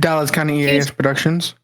Dallas County EAS Productions.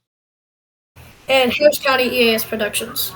And Harris County EAS Productions.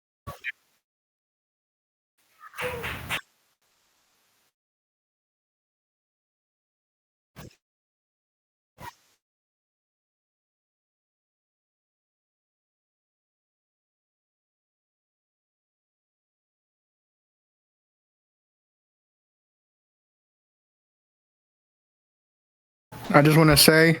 I just want to say,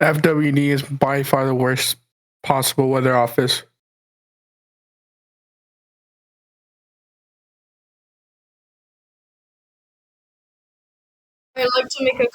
FWD is by far the worst possible weather office. I'd like to make a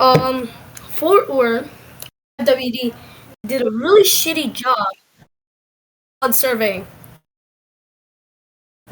comment. Fort Worth, WD, did a really shitty job on surveying.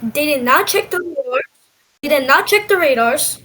They did not check the radars. They did not check the radars.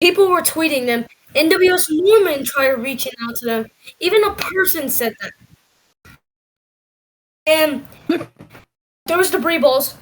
People were tweeting them. NWS Norman tried reaching out to them. Even a person said that. And there was debris balls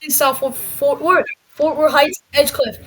in South Fort Worth, Fort Worth Heights, Edgecliff,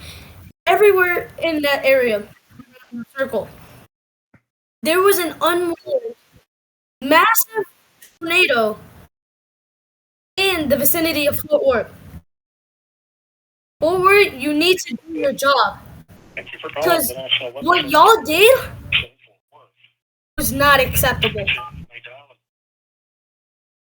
everywhere in that area, in the circle. There was an unwarned, massive tornado in the vicinity of Fort Worth. Fort Worth, you need to do your job. Because what y'all did was not acceptable.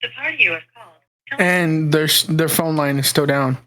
The party you have called. And their phone line is still down.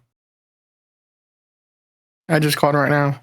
I just called right now.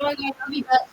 I'll be back.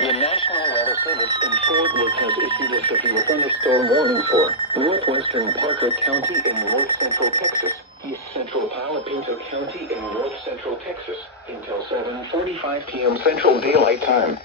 The National Weather Service in Fort Worth has issued a severe thunderstorm warning for northwestern Parker County in north central Texas, east central Palo Pinto County in north central Texas, until 7:45 p.m. Central Daylight Time.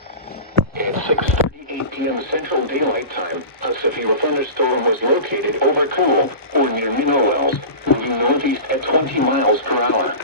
At 6:38 p.m. Central Daylight Time, a severe thunderstorm was located over Cool, or near Minnow Wells, moving northeast at 20 miles per hour.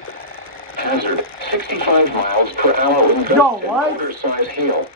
Hazard, 65 miles per hour in gust and quarter-size hail.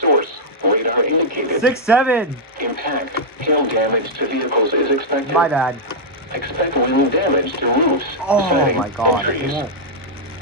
Source, radar indicated. 6-7. Impact, hail damage to vehicles is expected. My bad. Expect wind damage to roofs, Oh siding, my god. and trees.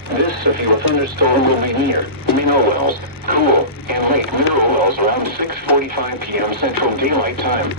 This severe thunderstorm will be near Minnow Wells, Cool, and Lake Minnow Wells around 6:45 p.m. Central Daylight Time.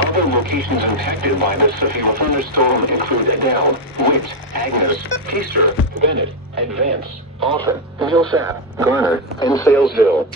Other locations impacted by this severe thunderstorm include Adele, Witt, Agnes, Easter, Bennett, Advance, Often, Millsap, Garner, and Salesville.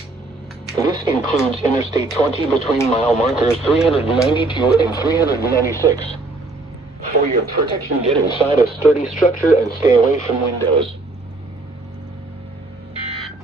This includes Interstate 20 between mile markers 392 and 396. For your protection, get inside a sturdy structure and stay away from windows.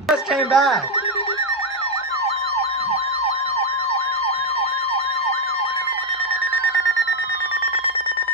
Just came back.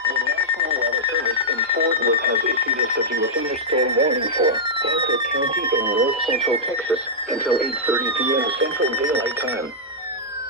The National Weather Service in Fort Worth has issued a severe thunderstorm warning for Parker County in north central Texas until 8:30 p.m. Central Daylight Time.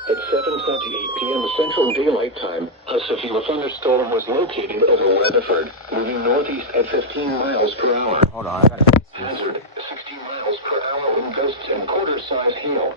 At 7:28 p.m. Central Daylight Time, a severe thunderstorm was located over Weatherford, moving northeast at 15 miles per hour. Hold on, I gotta. Hazard, 16 miles per hour wind gusts and quarter-size hail.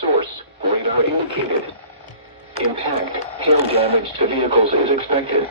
Source, radar indicated. Impact, hail damage to vehicles is expected.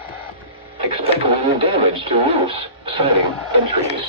Expect wind damage to roofs, siding, and trees.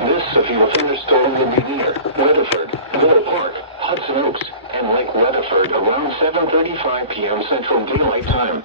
This severe thunderstorm will be near Weatherford, Villa Park, Hudson Oaks, and Lake Weatherford around 7:35 p.m. Central Daylight Time.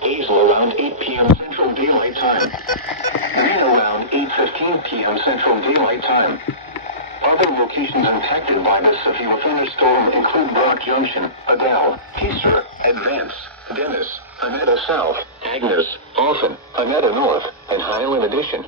Hazel around 8 p.m. Central Daylight Time. Rain around 8:15 p.m. Central Daylight Time. Other locations impacted by this severe thunderstorm include Brock Junction, Adele, Easter, Advance, Dennis, Anetta South, Agnes, Often, Anetta North, and Highland Addition.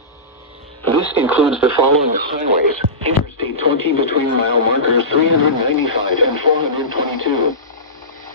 This includes the following highways: Interstate 20 between mile markers 395 and 422.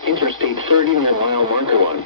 Interstate 30 near mile marker 1.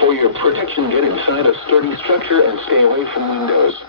For your protection, get inside a sturdy structure and stay away from windows.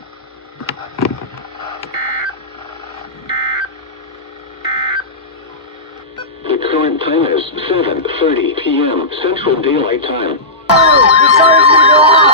The current time is 7:30 p.m. Central Daylight Time. Oh, the siren's gonna go off.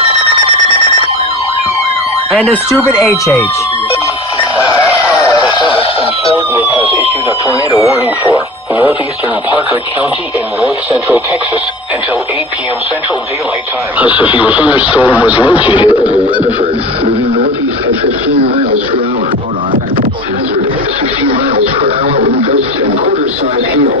And a stupid HH. The National Weather Service in Fort Worth has issued a tornado warning for northeastern Parker County in north central Texas until 8 p.m. Central Daylight Time. A severe thunderstorm was located over Weatherford, moving northeast at 15 miles per hour. Hold on, I gotta. Hazard, 16 miles per hour wind gusts and quarter-size hail.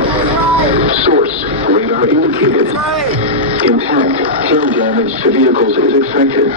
Source, radar indicated. Impact, hail damage to vehicles is expected.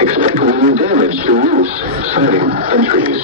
Expect wind damage to roofs, siding, and trees.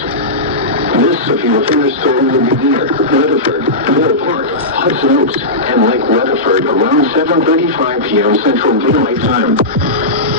This severe thunderstorm will be near Weatherford, Villa Park, Hudson Oaks, and Lake Weatherford around 7:35 p.m. Central Daylight Time.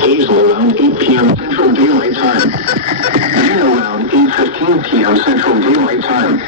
Hazel around 8 p.m. Central Daylight Time. Rain around 8:15 p.m. Central Daylight Time.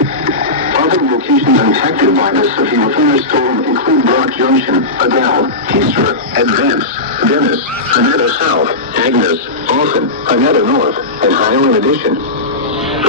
Other locations impacted by this severe thunderstorm include Brock Junction, Adele, Easter, Advance, Dennis, Anetta South, Agnes, Often, Anetta North, and Highland Addition.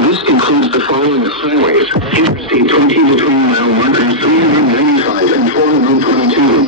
This includes the following highways: Interstate 20 between mile markers 395 and 422.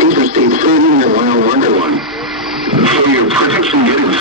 Interstate 30 near mile marker 1. For your protection, get inside.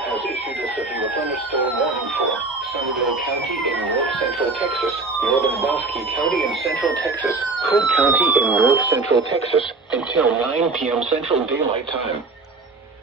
Has issued a severe thunderstorm warning for Somerville County in north central Texas, northern Bosque County in central Texas, Hood County in north central Texas, until 9 p.m. Central Daylight Time.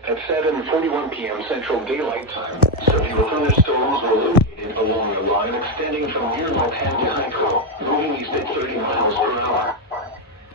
At 7:41 p.m. Central Daylight Time, severe thunderstorms were located along the line extending from near Miltandia High School, moving east at 30 miles per hour.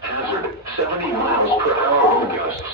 Hazard, 70 miles per hour wind gusts.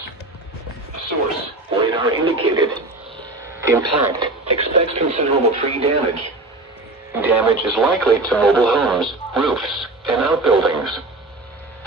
Source, radar indicated. Impact, expects considerable tree damage. Damage is likely to mobile homes, roofs, and outbuildings.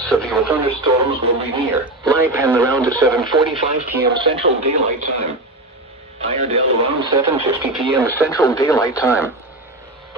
Severe thunderstorms will be near Lipan around 7:45 p.m. Central Daylight Time. Iredell around 7:50 p.m. Central Daylight Time.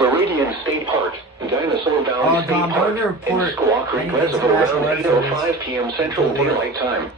Meridian State Park, Dinosaur Valley State Park, and Squaw Creek Reservoir around 8:05 p.m. Central Daylight Time.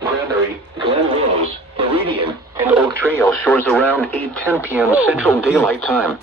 Granbury, Glen Rose, Meridian, and Oak Trail shores around 8:10 p.m. Central Daylight Time.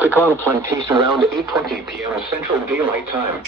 Pecan Plantation around 8:20 p.m. Central Daylight Time.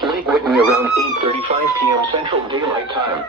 Lake Whitney around 8:35 p.m. Central Daylight Time.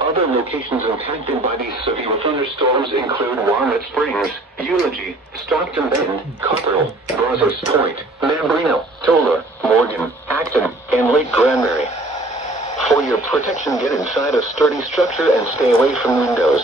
Other locations impacted by these severe thunderstorms include Walnut Springs, Eulogy, Stockton Bend, Cockrell, Brazos Point, Mambrino, Tola, Morgan, Acton, and Lake Granbury. For your protection, get inside a sturdy structure and stay away from windows.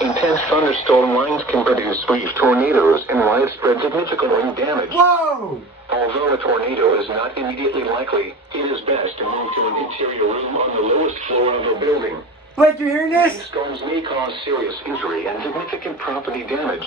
Intense thunderstorm lines can produce brief tornadoes and widespread significant wind damage. Whoa! Although a tornado is not immediately likely, it is best to move to an interior room on the lowest floor of a building. Blake, you hearing this? Storms may cause serious injury and significant property damage.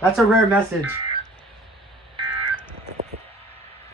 That's a rare message.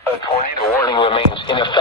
A tornado warning remains in effect.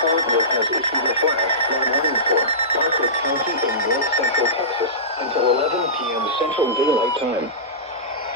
Fort Worth has issued a flash flood warning for Parker County in north central Texas until 11 p.m. Central Daylight Time.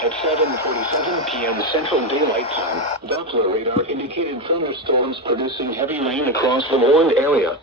At 7:47 p.m. Central Daylight Time, Doppler radar indicated thunderstorms producing heavy rain across the warned area.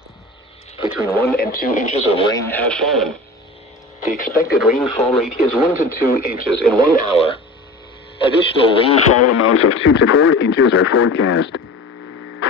Between 1 and 2 inches of rain have fallen. The expected rainfall rate is 1 to 2 inches in 1 hour. Additional rainfall amounts of 2 to 4 inches are forecast.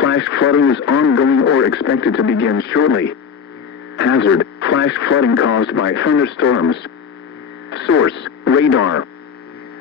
Flash flooding is ongoing or expected to begin shortly. Hazard: flash flooding caused by thunderstorms. Source: radar.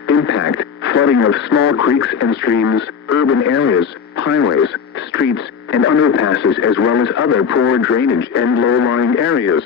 Impact: flooding of small creeks and streams, urban areas, highways, streets, and underpasses, as well as other poor drainage and low-lying areas.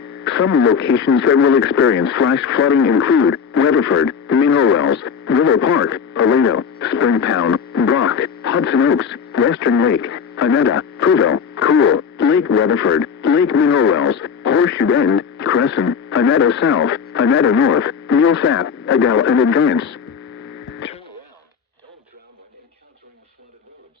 Some locations that will experience flash flooding include Weatherford, Mineral Wells, Willow Park, Aledo, Springtown, Brock, Hudson Oaks, Western Lake, Haneda, Prouville, Cool, Lake Weatherford, Lake Mineral Wells, Horseshoe Bend, Crescent, Haneda South, Haneda North, Millsap, Adele, and Advance. Turn around. Don't drown when encountering flooded roads.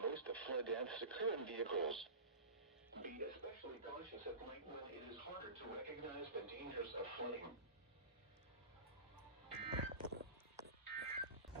Most of flood deaths occur in vehicles. Be especially cautious at night when it is harder to recognize the dangers of flooding.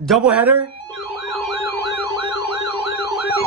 Doubleheader?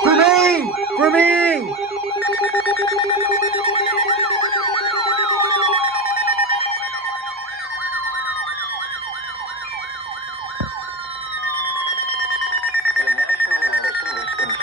For me! For me!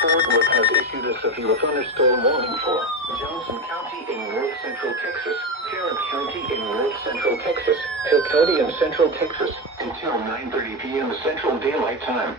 Fort Worth has issued a severe thunderstorm warning for Johnson County in north central Texas, Tarrant County in north central Texas, Hill County in central Texas, until 9:30 p.m. Central Daylight Time.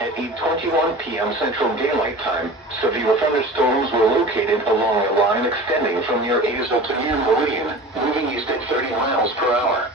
At 8:21 p.m. Central Daylight Time, severe thunderstorms were located along a line extending from near Azle to near Meridian, moving east at 30 miles per hour.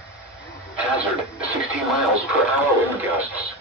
Hazard: 60 miles per hour wind gusts.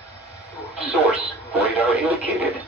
Source: radar indicated.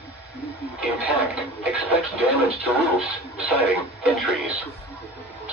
Impact: expects damage to roofs, siding, and trees.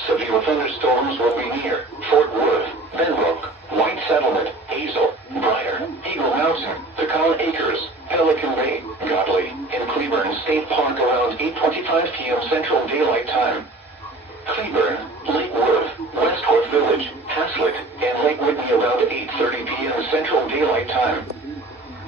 Severe thunderstorms will be near Fort Worth, Benbrook, White Settlement, Hazel, Briar, Eagle Mountain, Pecan Acres, Pelican Bay, Godley, and Cleburne State Park around 8:25 p.m. Central Daylight Time. Cleburne, Lake Worth, Westport Village, Haslett, and Lake Whitney around 8:30 p.m. Central Daylight Time.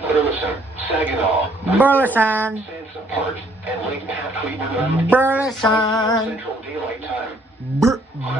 Burleson, Saginaw, Burleson, Sansom Park, and Lake Pat Cleburne around Burleson, Central Daylight Time.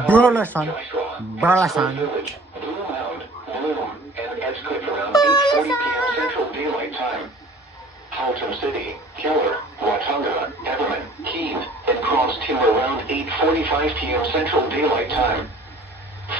Burleson, Burleson. Village, Blue Mound, Bloom, and Edgecliff around 8:40 p.m. Central Daylight Time. Haltom City, Keller, Watauga, Everman, Keene, and Cross Timber around 8:45 p.m. Central Daylight Time.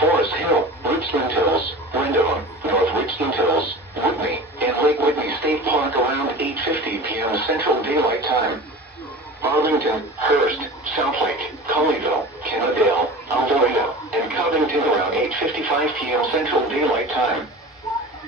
Forest Hill, Richland Hills, Rendon, North Richland Hills, Whitney, and Lake Whitney State Park around 8:50 p.m. Central Daylight Time. Arlington, Hearst, Southlake, Colleyville, Kennedale, Alvarado, and Covington around 8:55 p.m. Central Daylight Time.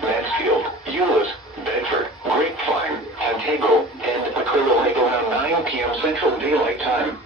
Mansfield, Euless, Bedford, Grapevine, Antego, and Aquila Lake around 9 p.m. Central Daylight Time.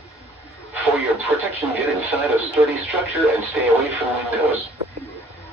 For your protection, get inside a sturdy structure and stay away from windows.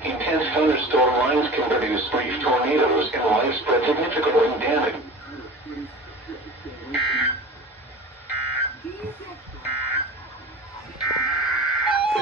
Intense thunderstorm lines can produce brief tornadoes and widespread significant wind damage.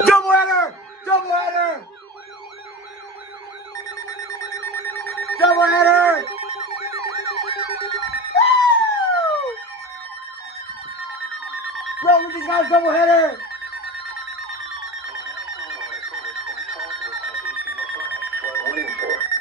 Doubleheader! Doubleheader! Doubleheader! Woo! Bro, we just got a doubleheader!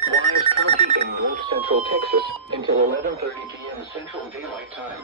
Wise County in north central Texas until 11:30 p.m. Central Daylight Time.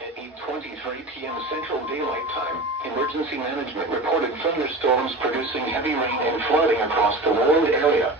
At 8:23 p.m. Central Daylight Time, Emergency Management reported thunderstorms producing heavy rain and flooding across the warned area.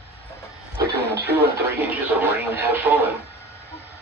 Between 2 and 3 inches of rain have fallen.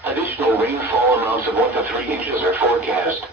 Additional rainfall amounts of 1 to 3 inches are forecast.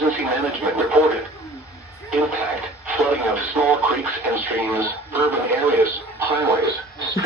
Emergency Management reported impact, flooding of small creeks and streams, urban areas, highways,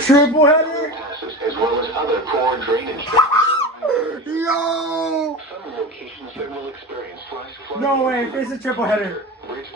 Triple header? passes, as well as other poor drainage. Yo! Some locations that will experience flash flooding. No way, if it's a triple header.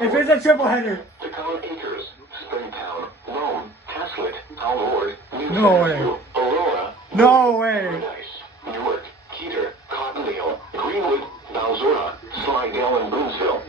If it's a triple header. Pecan Acres, Springtown, Rome, Haslett, Howard, New No way. Fairview, Aurora, No way. Paradise, Newark, Keter, Cottondale, Greenwood, Balzora, Slidell, and Boonesville.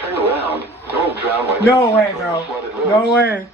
Turn around. Don't drown like No way, bro. No way.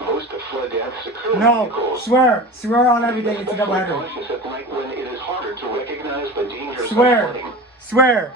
Most of flood deaths occur in No. vehicles. Swear on everything, it's a double header. Cautious at night when it is harder to recognize the dangers of Swear. flooding. Swear.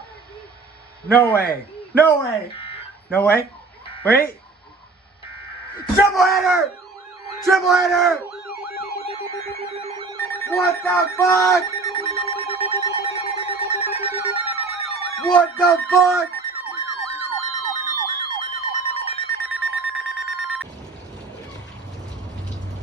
No way. No way. No way. Wait. Triple header! Triple header! What the fuck? What the fuck?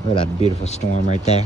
Look at that beautiful storm right there.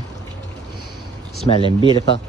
Smelling beautiful.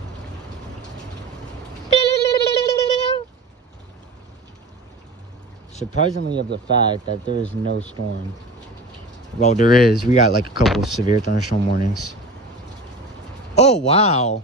Surprisingly of the fact that there is no storm. Well, there is. We got like a couple of severe thunderstorm warnings. Oh, wow.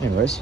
Anyways.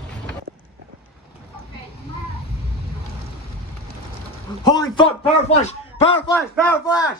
Holy fuck! Power flash! Power flash! Power flash!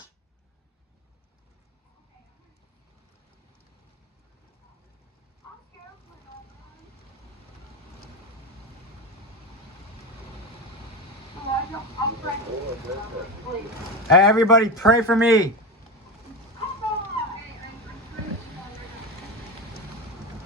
Hey, everybody, pray for me.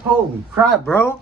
Holy crap, bro.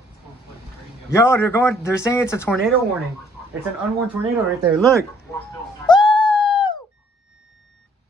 Yo, they're saying it's a tornado warning. It's an unwarned tornado right there. Look. Woo!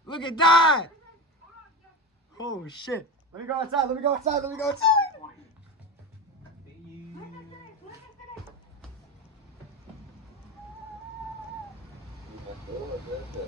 Look at that. Oh shit. Let me go outside. Let me go outside. Let me go outside.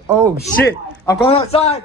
Oh shit. I'm going outside.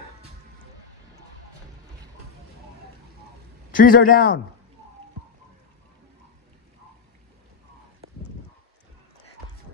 Trees are down.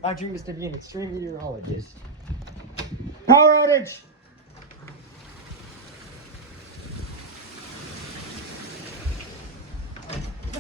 My dream is to be an extreme meteorologist. Power outage!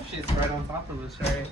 Shit's right on top of us, right?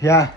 Yeah.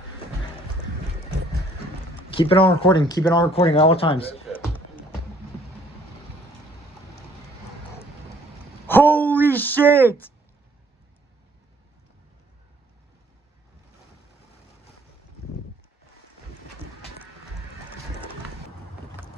Keep it on recording. Keep it on recording at all times. Holy shit!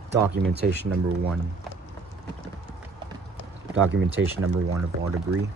Documentation number one. Documentation number one of all debris.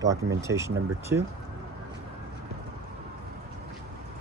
Documentation number two.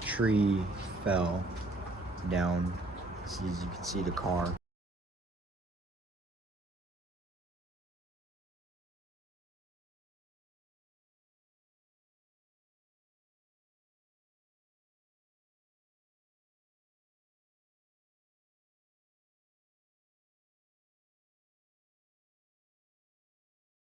Tree fell down. As you can see, the car